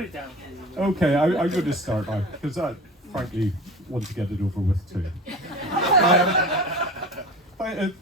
Okay, I'm going to start now, because I frankly want to get it over with too.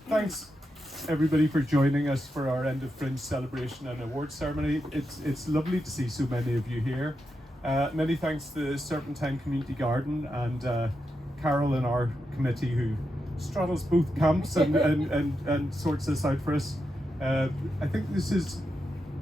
Thanks everybody for joining us for our end of Fringe celebration and awards ceremony. It's lovely to see so many of you here. Many thanks to the Serpentine Community Garden and Carol in our committee who straddles both camps and sorts this out for us. I think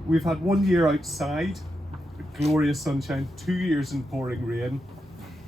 we've had 1 year outside, glorious sunshine, 2 years in pouring rain,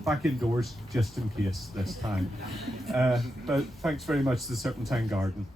back indoors just in case this time. But thanks very much to the Serpentine Garden.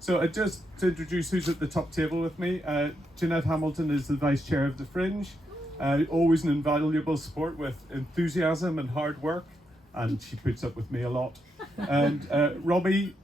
So just to introduce who's at the top table with me, Jeanette Hamilton is the Vice Chair of the Fringe, always an invaluable support with enthusiasm and hard work, and she puts up with me a lot. And Robbie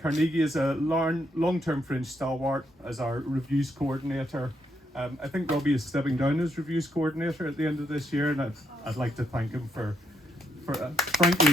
Carnegie is a long-term Fringe stalwart as our reviews coordinator. I think Robbie is stepping down as reviews coordinator at the end of this year, and I'd like to thank him for frankly,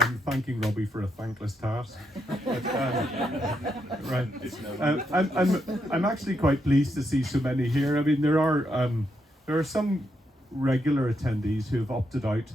I'm thanking Robbie for a thankless task. But, right. I'm actually quite pleased to see so many here. I mean, there are some regular attendees who have opted out,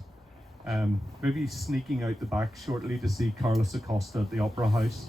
maybe sneaking out the back shortly to see Carlos Acosta at the Opera House,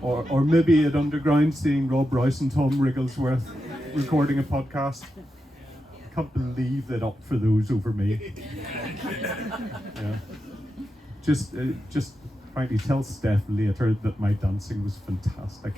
or maybe at Underground seeing Rob Rouse and Tom Wrigglesworth recording a podcast. I can't believe they'd opt for those over me. Yeah. Just frankly, tell Steph later that my dancing was fantastic.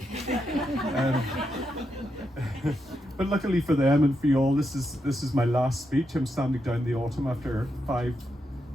But luckily for them and for you all, this is my last speech. I'm standing down the autumn after 5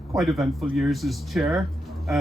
quite eventful years as chair.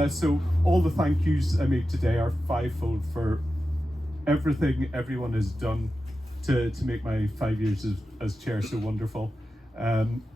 So all the thank yous I make today are 5-fold for everything everyone has done to make my 5 years as chair so wonderful.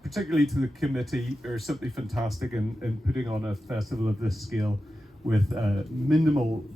Particularly to the committee, are simply fantastic in putting on a festival of this scale with a minuscule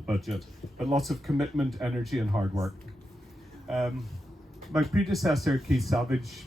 budget, but lots of commitment, energy and hard work. My predecessor, Keith Savage,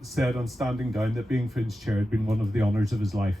said on standing down that being Fringe Chair had been one of the honours of his life.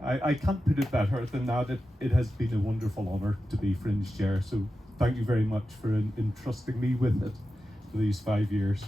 I can't put it better than that. It has been a wonderful honour to be Fringe Chair, so thank you very much for entrusting me with it for these 5 years.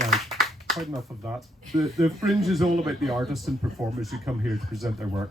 Right, quite enough of that. The Fringe is all about the artists and performers who come here to present their work.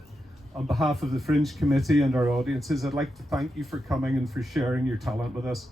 On behalf of the Fringe Committee and our audiences, I'd like to thank you for coming and for sharing your talent with us.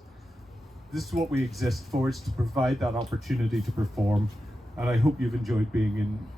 This is what we exist for, is to provide that opportunity to perform, and I hope you've enjoyed being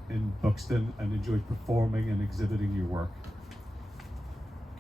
in Buxton and enjoyed performing and exhibiting your work.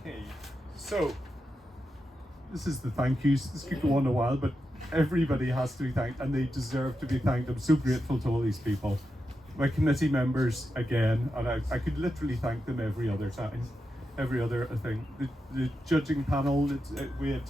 Okay, so this is the thank yous. This could go on a while, but everybody has to be thanked, and they deserve to be thanked. I'm so grateful to all these people. My committee members, again, and I could literally thank them every other time, every other thing. The judging panel, we had,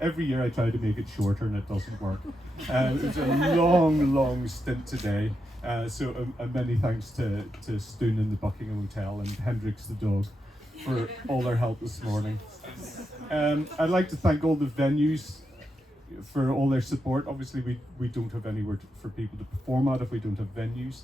every year I try to make it shorter and it doesn't work. It was a long stint today, so many thanks to Stoon in the Buckingham Hotel and Hendrix the dog for all their help this morning. I'd like to thank all the venues for all their support. Obviously we don't have anywhere for people to perform at if we don't have venues.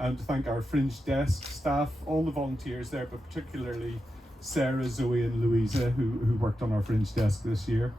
And to thank our Fringe desk staff, all the volunteers there, but particularly Sarah, Zoe and Louisa who worked on our Fringe desk this year.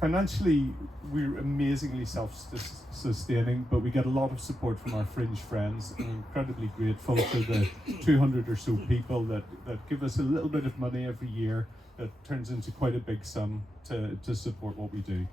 Financially, we're amazingly self-sustaining, but we get a lot of support from our Fringe friends, and I'm incredibly grateful for the 200 or so people that give us a little bit of money every year that turns into quite a big sum to support what we do.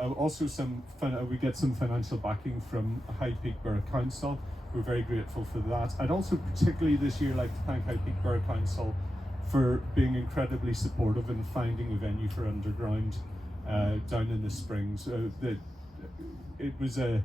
Also we get some financial backing from High Peak Borough Council. We're very grateful for that. I'd also particularly this year like to thank High Peak Borough Council for being incredibly supportive in finding a venue for Underground down in the Springs. It was a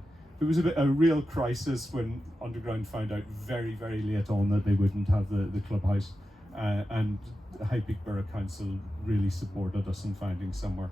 real crisis when Underground found out very late on that they wouldn't have the clubhouse, and High Peak Borough Council really supported us in finding somewhere.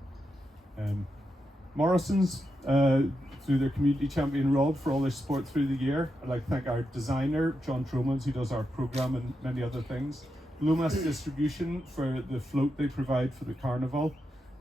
Morrison's, through their community champion Rob, for all their support through the year. I'd like to thank our designer John Tromans, who does our programme and many other things. Lomas Distribution for the float they provide for the carnival.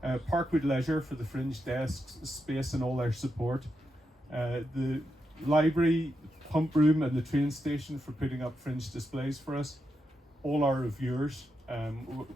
Parkwood Leisure for the Fringe desk space and all their support. The library, Pump Room and the train station for putting up Fringe displays for us. All our reviewers,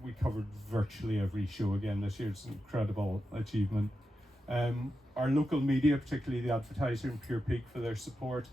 we covered virtually every show again this year. It's an incredible achievement. Our local media, particularly the Advertiser and Pure Peak for their support.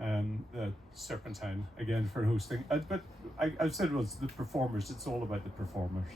The Serpentine again for hosting. But I've said it was the performers, it's all about the performers.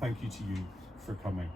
Thank you to you for coming.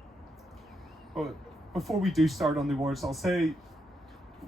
But before we do start on the awards, I'll say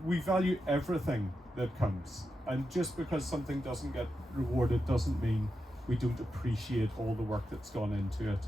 we value everything that comes. And just because something doesn't get rewarded doesn't mean we don't appreciate all the work that's gone into it.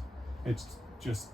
It's just,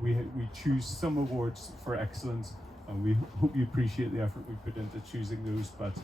we choose some awards for excellence, and we hope you appreciate the effort we put into choosing those, but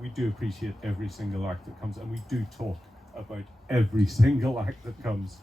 we do appreciate every single act that comes, and we do talk about every single act that comes.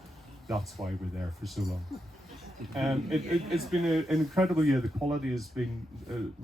That's why we're there for so long. It's been an incredible year. The quality has been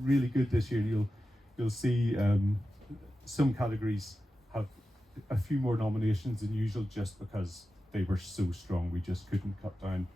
really good this year. You'll see some categories have a few more nominations than usual just because they were so strong. We just couldn't cut down.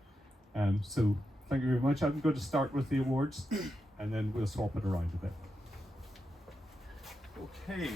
So thank you very much. I'm going to start with the awards and then we'll swap it around a bit. Okay.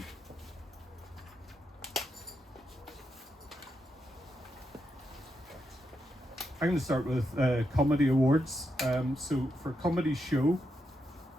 I'm going to start with comedy awards. So for comedy show,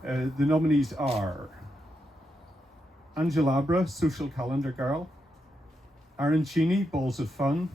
the nominees are Angelabra, Social Calendar Girl; Arancini, Balls of Fun;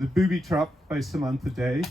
The Booby Trap by Samantha Day;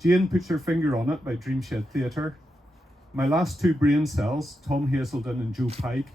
Jane Puts Her Finger on It by Dreamshed Theatre; My Last Two Brain Cells, Tom Hazelden and Joe Pike;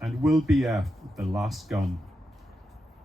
and Will BF, The Last Gun.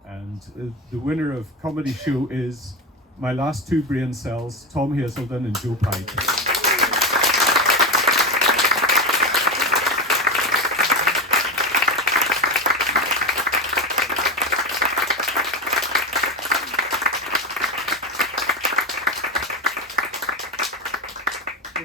And the winner of comedy show is My Last Two Brain Cells, Tom Hazelden and Joe Pike.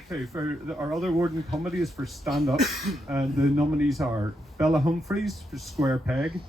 Okay, for our other award in comedy is for stand-up, and the nominees are Bella Humphries for Square Peg,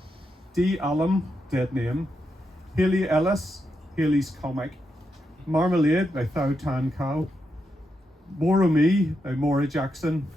Dee Allam, Dead Name; Hayley Ellis, Hayley's Comic; Marmalade by Thao Tan Cow; More o' Me by Maura Jackson;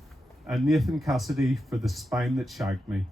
and Nathan Cassidy for The Spine That Shagged Me.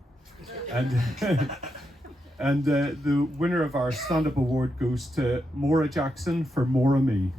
And and the winner of our stand-up award goes to Maura Jackson for More o' Me.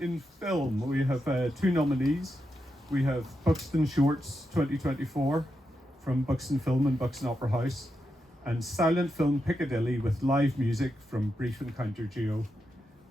In film, we have two nominees. We have Buxton Shorts 2024 from Buxton Film and Buxton Opera House, and Silent Film Piccadilly with live music from Brief Encounter Duo.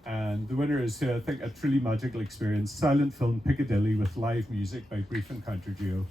And the winner is, I think, a truly magical experience, Silent Film Piccadilly with live music by Brief Encounter Duo.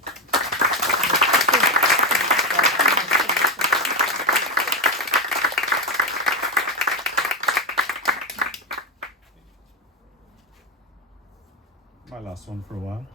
My last one for a while.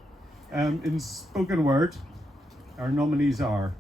In spoken word, our nominees are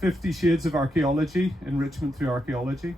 50 Shades of Archaeology, Enrichment Through Archaeology;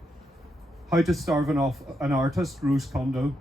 How to Starve an Artist, Rose Kondo.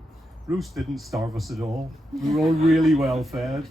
Rose didn't starve us at all. We were all really well fed.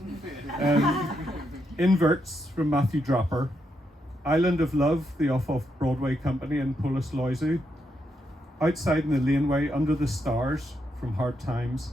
Inverts from Matthew Draper; Island of Love, the off-Broadway company, and Polis Loizu; Outside in the Laneway, Under the Stars from Hard Times;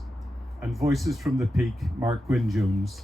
and Voices from the Peak, Mark Gwynne Jones.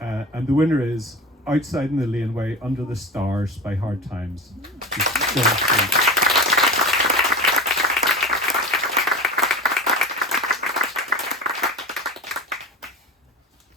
And the winner is Outside in the Laneway, Under the Stars by Hard Times.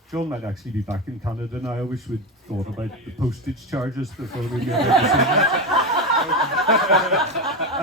John might actually be back in Canada now. I wish we'd thought about the postage charges before we made that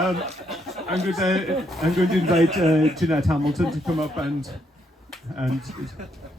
decision. I'm going to invite Jeanette Hamilton to come up and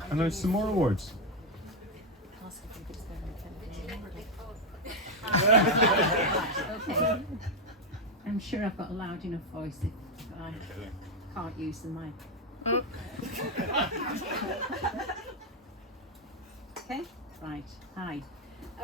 announce some more awards. Okay. I'm sure I've got a loud enough voice if I can't use the mic. Okay, right, hi.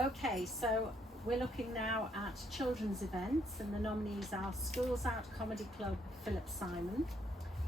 Okay, so we're looking now at children's events, and the nominees are Schools Out Comedy Club, Philip Simon;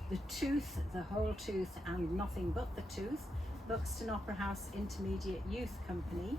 The Tooth, The Whole Tooth and Nothing But the Tooth, Buxton Opera House Intermediate Youth Company;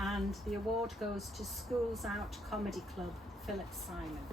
and the award goes to Schools Out Comedy Club, Philip Simon.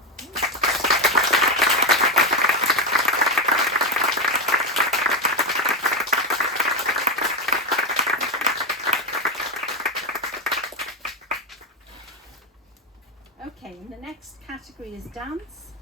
is Dance,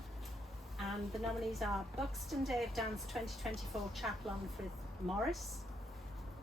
and the nominees are Buxton Day of Dance 2024 Chaplain Frith Morris,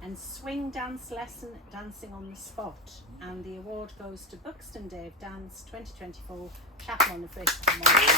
and Swing Dance Lesson Dancing on the Spot, and the award goes to Buxton Day of Dance 2024 Chaplain Frith Morris.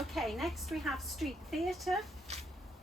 Okay, next we have Street Theatre,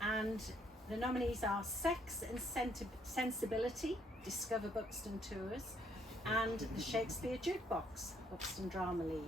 and the nominees are Sex and Sensibility, Discover Buxton Tours, and the Shakespeare Jukebox, Buxton Drama League.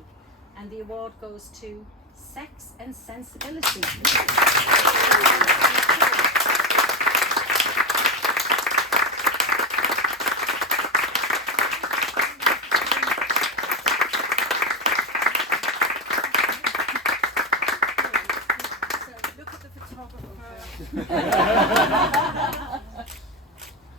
And the award goes to Sex and Sensibility.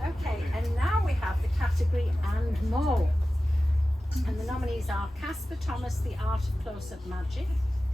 Okay, and now we have the category and more. And the nominees are Casper Thomas, The Art of Close-Up Magic,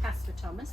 Casper Thomas,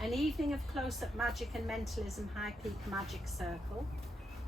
An Evening of Close-Up Magic and Mentalism, High Peak Magic Circle,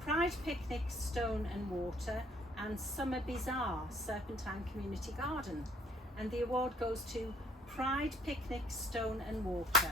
Pride Picnic, Stone and Water, and Summer Bizarre, Serpentine Community Garden. And the award goes to Pride Picnic, Stone and Water.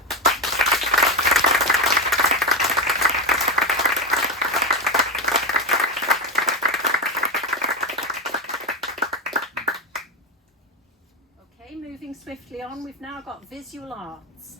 Okay, moving swiftly on, we've now got Visual Arts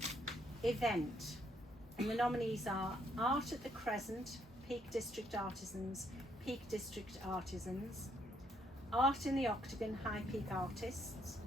Event. And the nominees are Art at the Crescent, Peak District Artisans, Peak District Artisans, Art in the Octagon, High Peak Artists,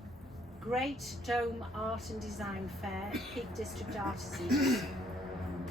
Great Dome Art and Design Fair, Peak District Artisans,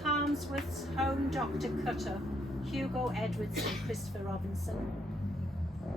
Calmsworth's Home Dr. Cutter, Hugo Edwards and Christopher Robinson,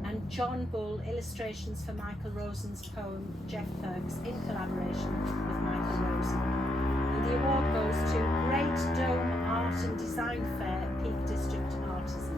and John Bull Illustrations for Michael Rosen's poem Jeff Perks in collaboration with Michael Rosen. And the award goes to Great Dome Art and Design Fair, Peak District Artisans.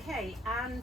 Okay, and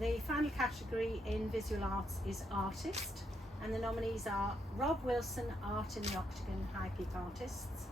the final category in visual arts is artist, and the nominees are Rob Wilson, Art in the Octagon, High Peak Artists,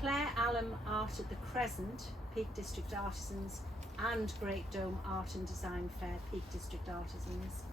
Claire Allam, Art at the Crescent, Peak District Artisans, and Great Dome Art and Design Fair, Peak District Artisans,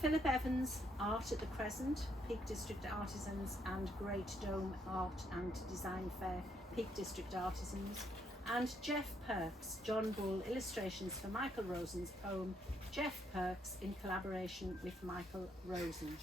Philip Evans, Art at the Crescent, Peak District Artisans, and Great Dome Art and Design Fair, Peak District Artisans, and Jeff Perks, John Bull Illustrations for Michael Rosen's poem Jeff Perks in collaboration with Michael Rosen.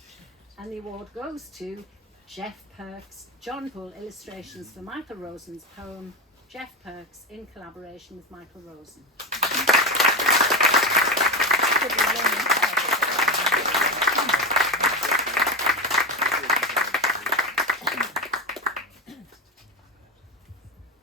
And the award goes to Jeff Perks, John Bull Illustrations for Michael Rosen's poem Jeff Perks in collaboration with Michael Rosen.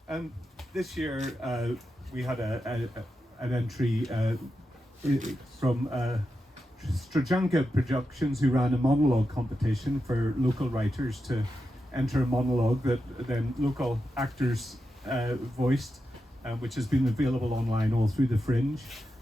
And this year we had an entry from Strajanka Productions, who ran a monologue competition for local writers to enter a monologue that then local actors voiced, which has been available online all through the Fringe.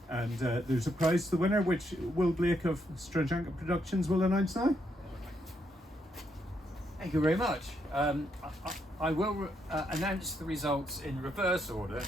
And there's a prize to the winner, which Will Blake of Strajanka Productions will announce now. Thank you very much. I will announce the results in reverse order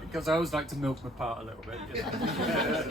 because I always like to milk my part a little bit. You know?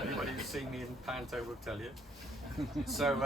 Anybody who's seen me in Panto will tell you. So,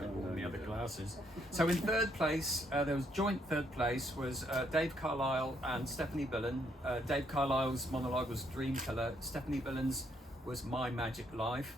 all the other glasses. So in third place, there was joint third place was Dave Carlisle and Stephanie Billen. Dave Carlisle's monologue was Dream Killer. Stephanie Billen's was My Magic Life.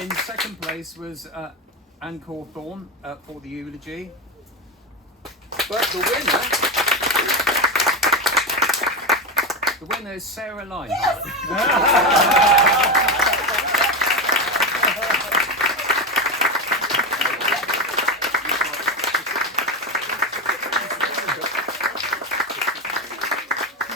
In second place was Anne Cawthorne for the eulogy. But the winner is Sarah Lynhart. Yes!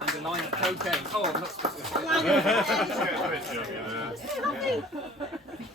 And the line of cocaine. Oh, I'm not supposed to.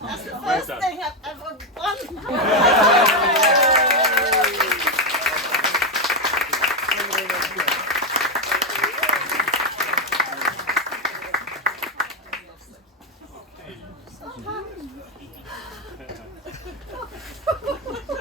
That's the first thing I've ever won.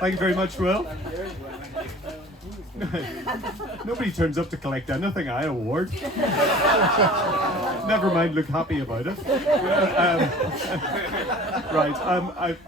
Thank you very much, Will. Nobody turns up to collect anything I award. Never mind, look happy about it.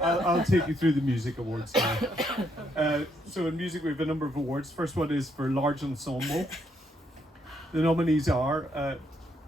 I'll take you through the music awards now. So in music we have a number of awards. First one is for Large Ensemble. The nominees are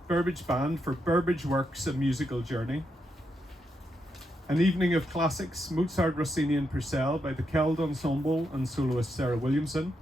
Burbage Band for Burbage Works, A Musical Journey. An Evening of Classics, Mozart, Rossini and Purcell by the Keld Ensemble and soloist Sarah Williamson.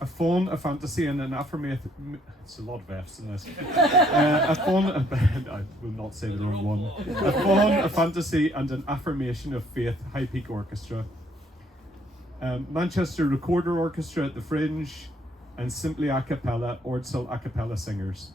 A Faun, a Fantasy and an Affirmation. It's a lot of F's in this. A Faun, I will not say the wrong one. A Faun, a Fantasy and an Affirmation of Faith, High Peak Orchestra. Manchester Recorder Orchestra at the Fringe, and Simply A Cappella, Ordsal A Cappella Singers.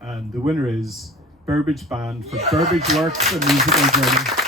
And the winner is Burbage Band for Burbage Works, A Musical Journey.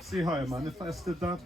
See how I manifested that?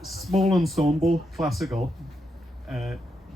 Small Ensemble, Classical.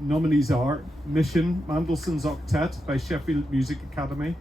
Nominees are Mission, Mendelssohn's Octet by Sheffield Music Academy,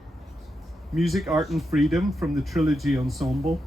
Music, Art and Freedom from the Trilogy Ensemble,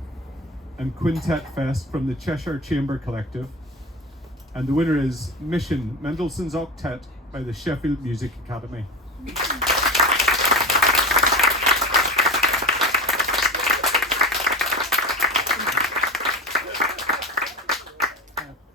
and Quintet Fest from the Cheshire Chamber Collective. And the winner is Mission, Mendelssohn's Octet by the Sheffield Music Academy.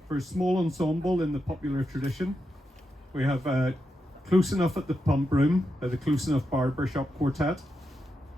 For Small Ensemble in the popular tradition, we have Close Enough at the Pump Room by the Close Enough Barbershop Quartet,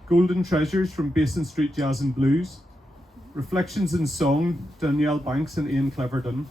Golden Treasures from Basin Street Jazz and Blues, Reflections in Song, Danielle Banks and Ian Cleverdon,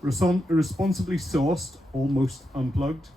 Responsibly Sauced, Almost Unplugged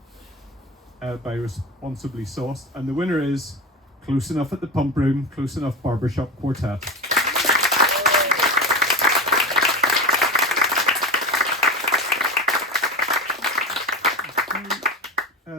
by Responsibly Sauced, and the winner is Close Enough at the Pump Room, Close Enough Barbershop Quartet.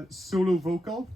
Solo vocal,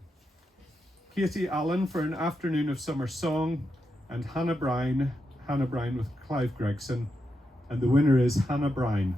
Katie Allen for An Afternoon of Summer Song, and Hannah Bryan with Clive Gregson, and the winner is Hannah Bryan.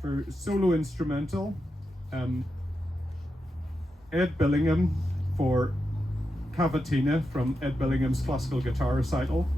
For solo instrumental, Ed Billingham for Cavatina from Ed Billingham's Classical Guitar Recital,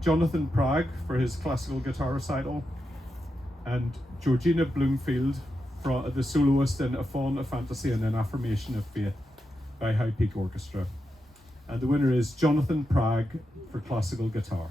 Jonathan Prague for his classical guitar recital, and Georgina Bloomfield for the soloist in A Faun, a Fantasy and an Affirmation of Faith by High Peak Orchestra. And the winner is Jonathan Prague for classical guitar.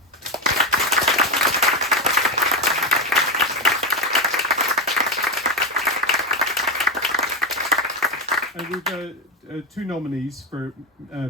And we've two nominees for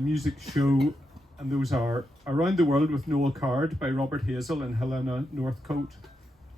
music show, and those are Around the World with Noel Card by Robert Hazel and Helena Northcote,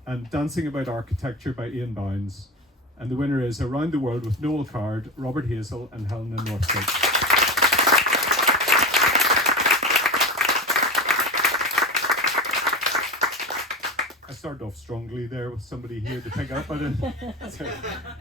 and Dancing About Architecture by Ian Bounds. And the winner is Around the World with Noel Card, Robert Hazel and Helena Northcote. I started off strongly there with somebody here to pick up on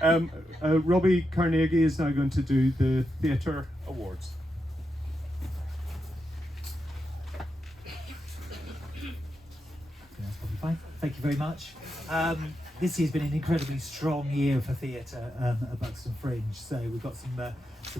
it. Robbie Carnegie is now going to do the Theatre Awards. Fine. Thank you very much. This year's been an incredibly strong year for theatre at Buxton Fringe, so we've got some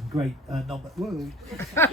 great Whoa! Yeah,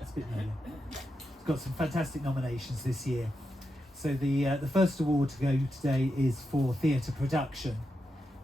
it's a bit lower. We've got some fantastic nominations this year. So the first award to go today is for theatre production,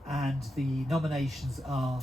and the nominations are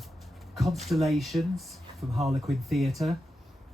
Constellations from Harlequin Theatre,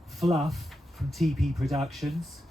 Fluff from TP Productions,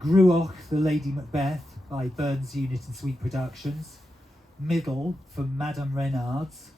Gruoch, the Lady Macbeth by Burns Unit and Sweet Productions, Middle from Madame Reynards,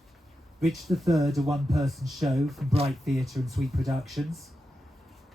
Rich the Third, a one-person show from Bright Theatre and Sweet Productions,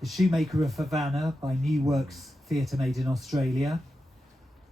The Shoemaker of Havana by New Works Theatre Made in Australia,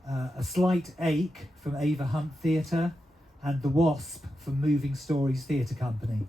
A Slight Ache from Ava Hunt Theatre, and The Wasp from Moving Stories Theatre Company.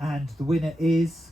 And the winner is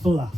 Fluff.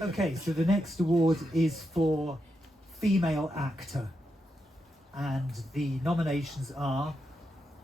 Okay, so the next award is for female actor, and the nominations are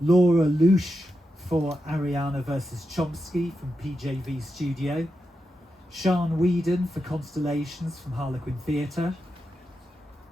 Laura Louche for Ariana vs. Chomsky from PJV Studio, Sian Whedon for Constellations from Harlequin Theatre,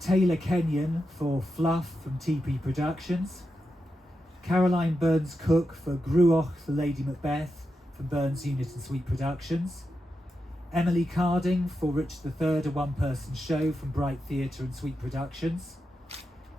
Taylor Kenyon for Fluff from TP Productions, Caroline Burns-Cook for Gruoch the Lady Macbeth from Burns Unit and Sweet Productions, Emily Carding for Richard III, a one-person show from Bright Theatre and Sweet Productions,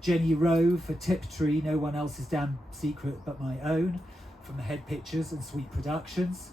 Jenny Rowe for Tiptree, No One Else's Damn Secret But My Own from Head Pictures and Sweet Productions,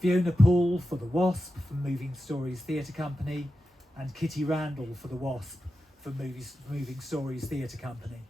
Fiona Poole for The Wasp from Moving Stories Theatre Company, and Kitty Randall for The Wasp from Moving Stories Theatre Company.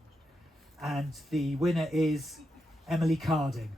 And the winner is Emily Carding.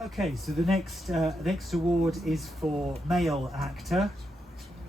Okay, so the next award is for male actor,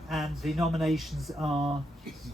and the nominations are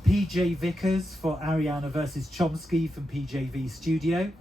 PJ Vickers for Ariana vs. Chomsky from PJV Studio,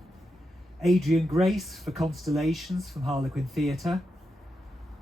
Adrian Grace for Constellations from Harlequin Theatre,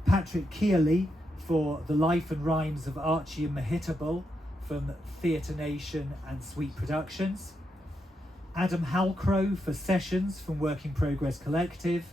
Patrick Kearley for The Life and Rhymes of Archie and Mehitabel from Theatre Nation and Sweet Productions, Adam Halcrow for Sessions from Work in Progress Collective,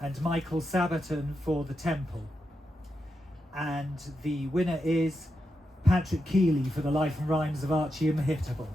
and Michael Sabaton for The Temple. And the winner is Patrick Keeley for The Life and Rhymes of Archie and Mehitabel.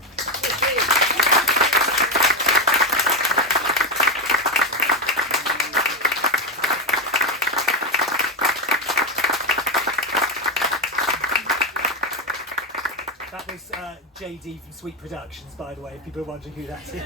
That was JD from Sweet Productions, by the way, if people are wondering who that is.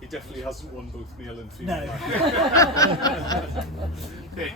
He definitely hasn't won both male and female. No.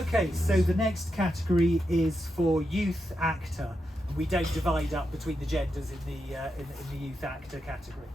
Okay, so the next category is for youth actor. We don't divide up between the genders in the youth actor category.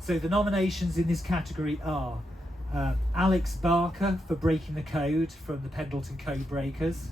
So the nominations in this category are Alex Barker for Breaking the Code from the Pendleton Code Breakers,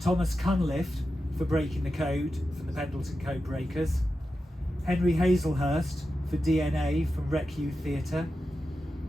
Thomas Cunliffe for Breaking the Code from the Pendleton Code Breakers, Henry Hazelhurst for DNA from Rec Youth Theatre,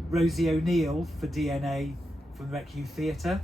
Rosie O'Neill for DNA from Rec Youth Theatre,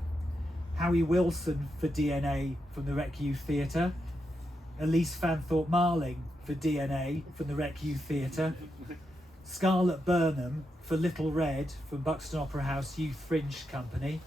Howie Wilson for DNA from the Rec Youth Theatre, Elise Fanthorpe Marling for DNA from the Rec Youth Theatre, Scarlett Burnham for Little Red from Buxton Opera House Youth Fringe Company,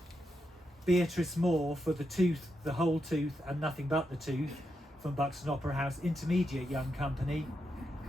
Beatrice Moore for The Tooth, The Whole Tooth and Nothing But the Tooth from Buxton Opera House Intermediate Young Company,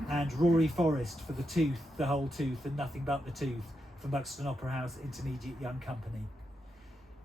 and Rory Forrest for The Tooth, The Whole Tooth and Nothing But the Tooth from Buxton Opera House Intermediate Young Company.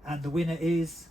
And the winner is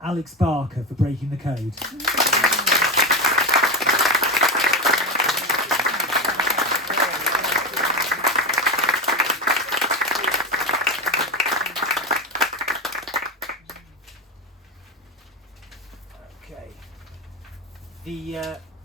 Alex Barker for Breaking the Code. Okay.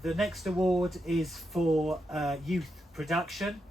The next award is for youth production,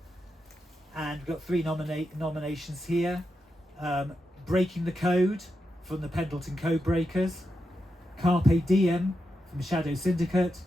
and we've got three nominations here. Breaking the Code from the Pendleton Code Breakers, Carpe Diem from Shadow Syndicate,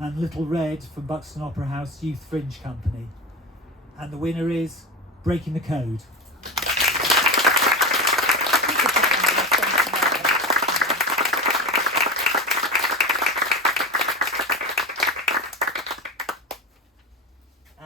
and Little Red from Buxton Opera House Youth Fringe Company. And the winner is Breaking the Code.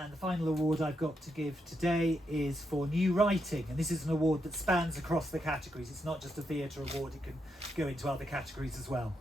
And the final award I've got to give today is for new writing, and this is an award that spans across the categories. It's not just a theatre award, it can go into other categories as well.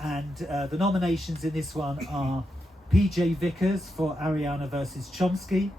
And the nominations in this one are PJ Vickers for Ariana vs. Chomsky,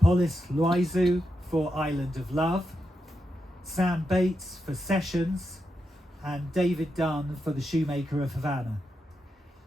Polis Loizu for Island of Love, Sam Bates for Sessions, and David Dunn for The Shoemaker of Havana.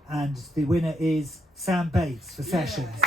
And the winner is Sam Bates for Sessions.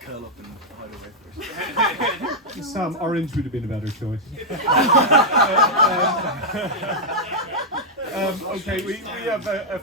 Curl up and hide away first. Sam, orange would have been a better choice. Okay, we have a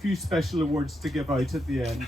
few special awards to give out at the end.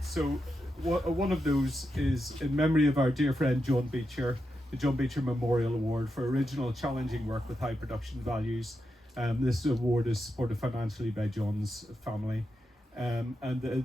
So one of those is in memory of our dear friend John Beecher, the John Beecher Memorial Award for original challenging work with high production values. This award is supported financially by John's family. And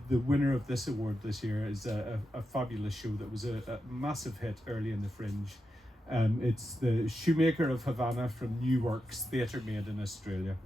the winner of this award this year is a fabulous show that was a massive hit early in the Fringe. It's The Shoemaker of Havana from New Works Theatre Made in Australia.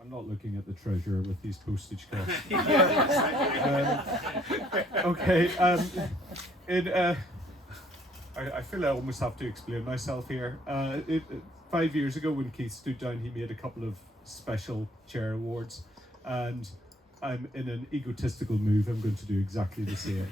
I'm not looking at the treasurer with these postage costs. I feel I almost have to explain myself here. 5 years ago when Keith stood down, he made a couple of special chair awards, and I'm in an egotistical move. I'm going to do exactly the same.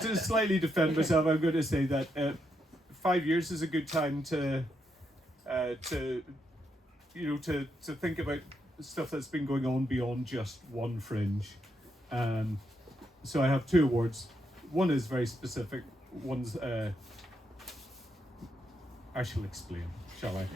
To slightly defend myself, I'm going to say that 5 years is a good time to think about stuff that's been going on beyond just one Fringe. So I have two awards. One is very specific. One's I shall explain, shall I?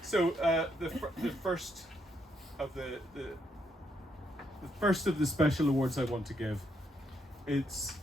So the first of the special awards I want to give, it's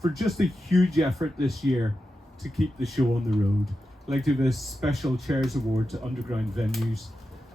for just a huge effort this year to keep the show on the road. I'd like to give a special Chairs Award to underground venues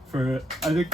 for, I think,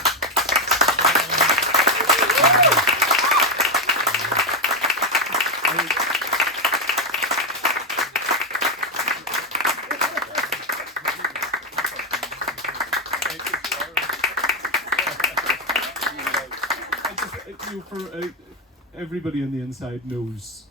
everybody on the inside knows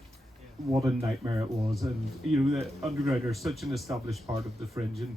what a nightmare it was, and the underground are such an established part of the Fringe, and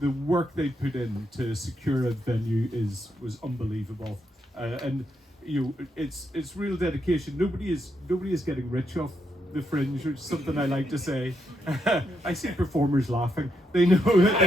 the work they put in to secure a venue was unbelievable, and it's real dedication. Nobody is getting rich off the Fringe, which is something I like to say. I see performers laughing. They know that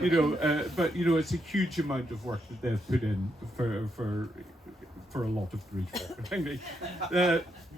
they know this, but it's a huge amount of work that they've put in for a lot of grief.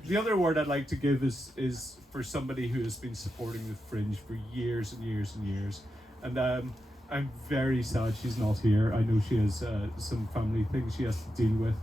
The other award I'd like to give is for somebody who has been supporting the Fringe for years and years and years, and I'm very sad she's not here. I know she has some family things she has to deal with,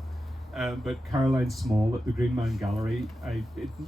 but Caroline Small at the Green Man Gallery,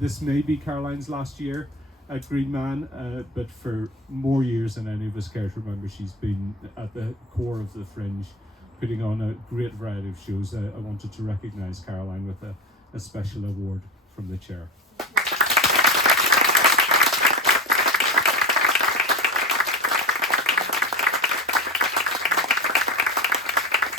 this may be Caroline's last year at Green Man, but for more years than any of us care to remember, she's been at the core of the Fringe, putting on a great variety of shows. I wanted to recognise Caroline with a special award from the chair.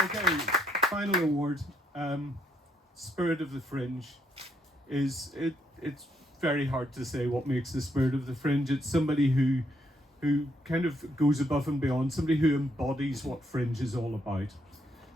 Okay, final award, Spirit of the Fringe. It's very hard to say what makes the Spirit of the Fringe. It's somebody who kind of goes above and beyond, somebody who embodies what Fringe is all about.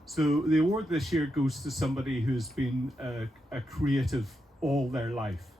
So the award this year goes to somebody who's been a creative all their life.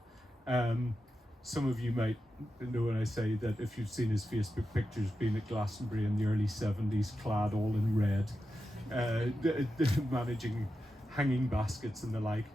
Some of you might know when I say that if you've seen his Facebook pictures being at Glastonbury in the early 70s, clad all in red, managing hanging baskets and the like.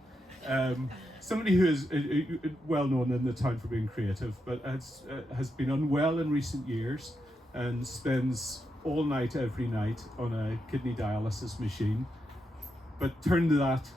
Somebody who is well known in the town for being creative, but has been unwell in recent years and spends all night every night on a kidney dialysis machine, but turned that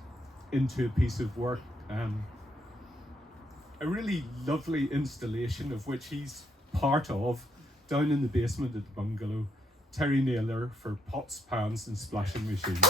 into a piece of work, a really lovely installation of which he's part of, down in the basement at the bungalow. Terry Naylor for Pots, Pans and Splashing Machines.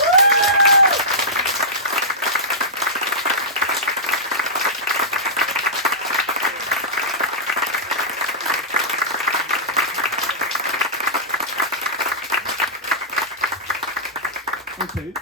say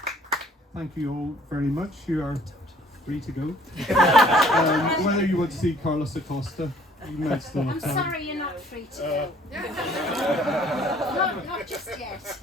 thank you all very much. You are free to go. Whether you want to see Carlos Acosta, you might still have I'm time. sorry you're not free to go. Not just yet.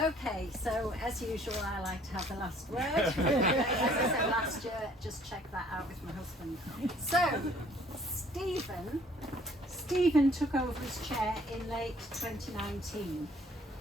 Okay, so as usual, I like to have the last word. As I said last year, just check that out with my husband. So, Stephen took over his chair in late 2019.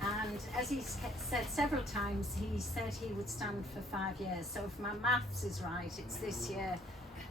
And as he said several times, he said he would stand for 5 years. So if my maths is right, it's this year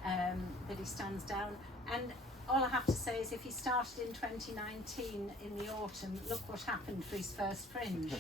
that he stands down. And all I have to say is if he started in 2019 in the autumn, look what happened for his first Fringe.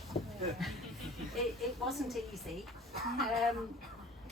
It wasn't easy.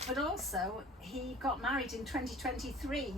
But also, he got married in 2023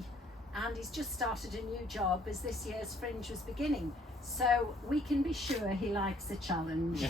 and he's just started a new job as this year's Fringe was beginning. So we can be sure he likes a challenge.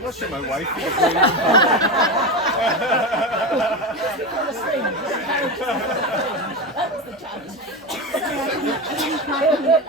Watch my wife. That was the challenge.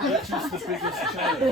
Which is the biggest challenge?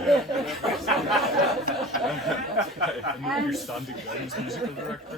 You're standing there as musical director.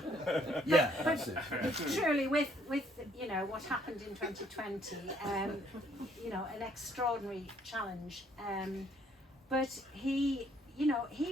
Yeah, that's it. Truly, with you know what happened in 2020, you know, an extraordinary challenge. But he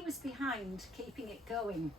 was behind keeping it going,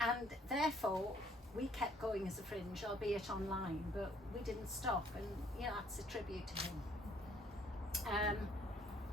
and therefore we kept going as a Fringe, albeit online, but we didn't stop, and you know that's a tribute to him.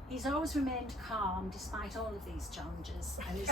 He's always remained calm despite all of these challenges, and he's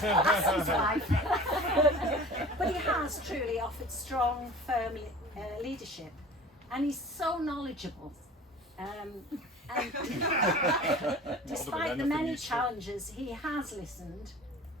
that's his life. But he has truly offered strong, firm leadership, and he's so knowledgeable. And despite the many challenges, he has listened,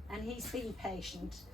and he's been patient.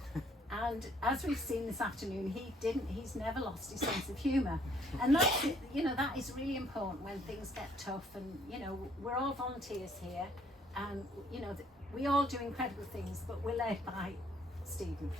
And as we've seen this afternoon, he's never lost his sense of humour. And that's, you know, that is really important when things get tough. And, you know, we're all volunteers here. And, you know, we all do incredible things, but we're led by Stephen.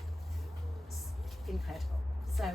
It's incredible. So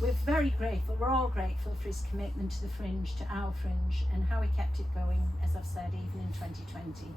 we're very grateful. We're all grateful for his commitment to the Fringe, to our Fringe, and how he kept it going, as I've said, even in 2020.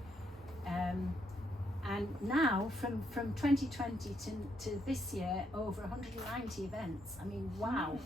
And now, from 2020 to this year, over 190 events. I mean, wow,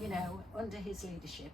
you know, under his leadership.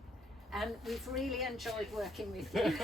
And we've really enjoyed working with you.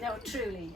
No, truly,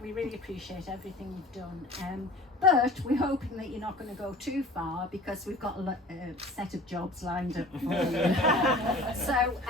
we really appreciate everything you've done. But we're hoping that you're not going to go too far because we've got a set of jobs lined up for you. So,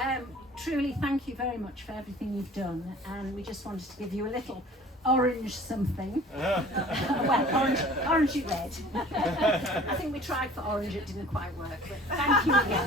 truly, thank you very much for everything you've done. And we just wanted to give you a little orange something. Well, orangey red. I think we tried for orange, it didn't quite work, but thank you again.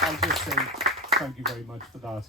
I'll just say thank you very much for that.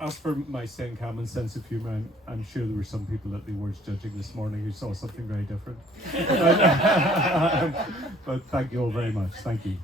As for my same common sense of humour, I'm sure there were some people at the awards judging this morning who saw something very different. But thank you all very much. Thank you.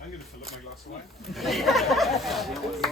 I'm going to fill up my glass of wine.